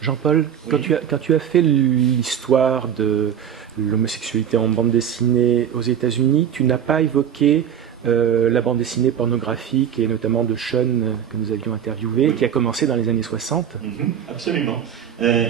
Jean-Paul, Oui. quand tu as fait l'histoire de l'homosexualité en bande dessinée aux États-Unis, tu n'as pas évoqué la bande dessinée pornographique et notamment de Sean que nous avions interviewé, Oui. qui a commencé dans les années 60. Absolument.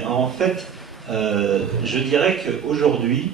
En fait, je dirais qu'aujourd'hui,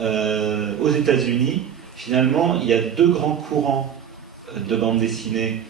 aux États-Unis, finalement, il y a deux grands courants de bande dessinée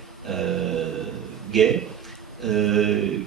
gay,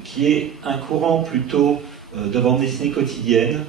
qui est un courant plutôt de bande dessinée quotidienne,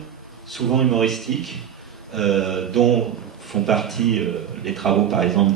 souvent humoristique, dont font partie les travaux, par exemple,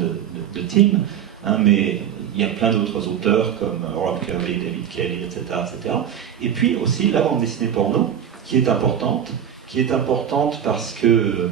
de Tim, hein, mais il y a plein d'autres auteurs comme Rob Kirby, David Kelly, etc., etc. Et puis aussi la bande dessinée porno, qui est importante parce que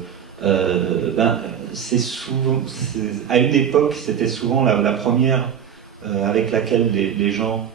à une époque, c'était souvent la première avec laquelle les gens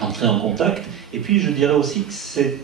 entraient en contact. Et puis je dirais aussi que c'est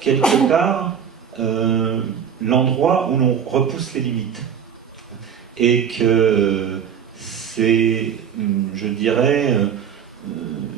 quelque part l'endroit où l'on repousse les limites. Et que c'est, je dirais,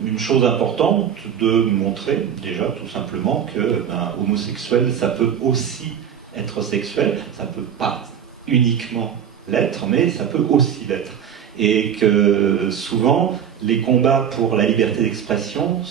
une chose importante de montrer déjà tout simplement que homosexuel, ça peut aussi être sexuel, ça peut pas uniquement l'être, mais ça peut aussi l'être. Et que souvent, les combats pour la liberté d'expression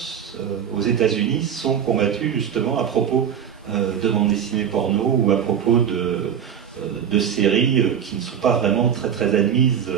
aux États-Unis sont combattus justement à propos de bandes dessinées porno ou à propos de séries qui ne sont pas vraiment très très admises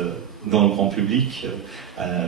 dans le grand public,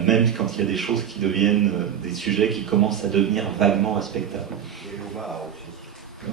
même quand il y a des choses qui deviennent des sujets qui commencent à devenir vaguement respectables.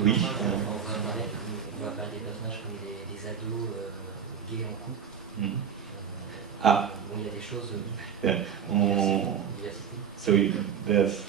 Oui. On va parler des personnages comme des ados gays en couple. Bon, il y a des choses. So there's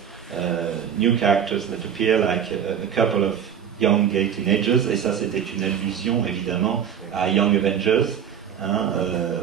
new characters that appear like a couple of young gay teenagers, et ça c'était une allusion évidemment à Young Avengers, hein,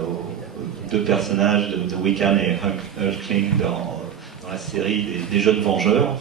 aux deux personnages de Wiccan et Hulkling dans la série des jeunes Vengeurs,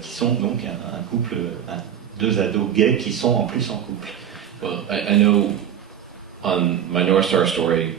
qui sont donc un couple, deux ados gays qui sont en plus en couple. Well, I know on my North Star story,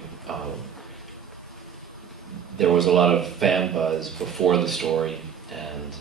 there was a lot of fan buzz before the story, and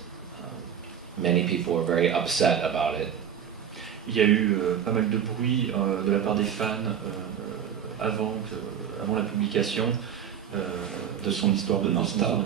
many people were very upset about it. Il y a eu pas mal de bruit de la part des fans avant la publication de son histoire de North Star.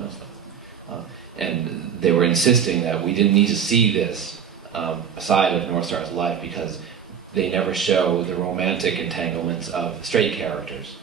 And they were insisting that we didn't need to see this side of North Star's life because they never show the romantic entanglements of straight characters.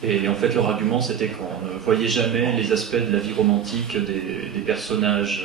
Et en fait, leur argument, c'était qu'on ne voyait jamais les aspects de la vie romantique des personnages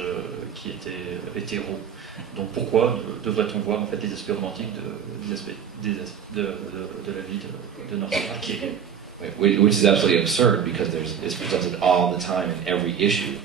qui étaient hétéros. Donc pourquoi devrait-on voir en fait les aspects romantiques de la vie de North Star qui est gay? Which is absolutely absurd because it's presented all the time in every issue.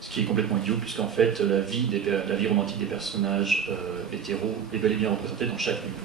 Ce qui est complètement idiot, puisqu'en fait, la vie romantique des personnages hétéros est bel et bien représentée dans chaque numéro.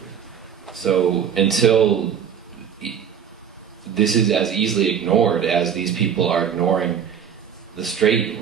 So until this is as easily ignored as these people are ignoring the straight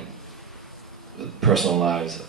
personal lives,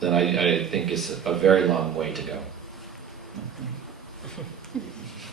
then I think it's a very long way to go.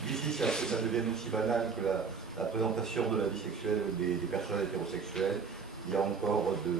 Ici, ça devient aussi banal que la présentation de la vie sexuelle des personnes hétérosexuelles. Il y a encore du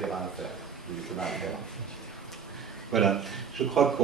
terrain à faire, du chemin à faire. Voilà, je crois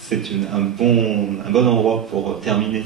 c'est un bon endroit pour terminer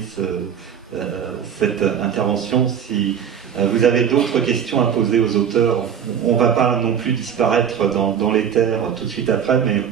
cette intervention. Si vous avez d'autres questions à poser aux auteurs, on ne va pas non plus disparaître dans l'éther tout de suite après, mais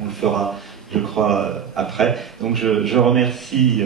on le fera, je crois, après. Donc je remercie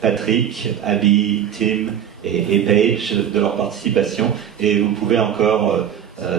Patrick, Abby, Tim et Paige de leur participation, et vous pouvez encore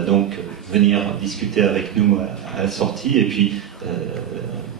donc venir discuter avec nous à la sortie, et puis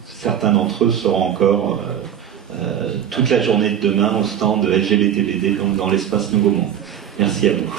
certains d'entre eux seront encore toute la journée de demain au stand de LGBTBD, donc dans l'espace Nouveau Monde. Merci à vous.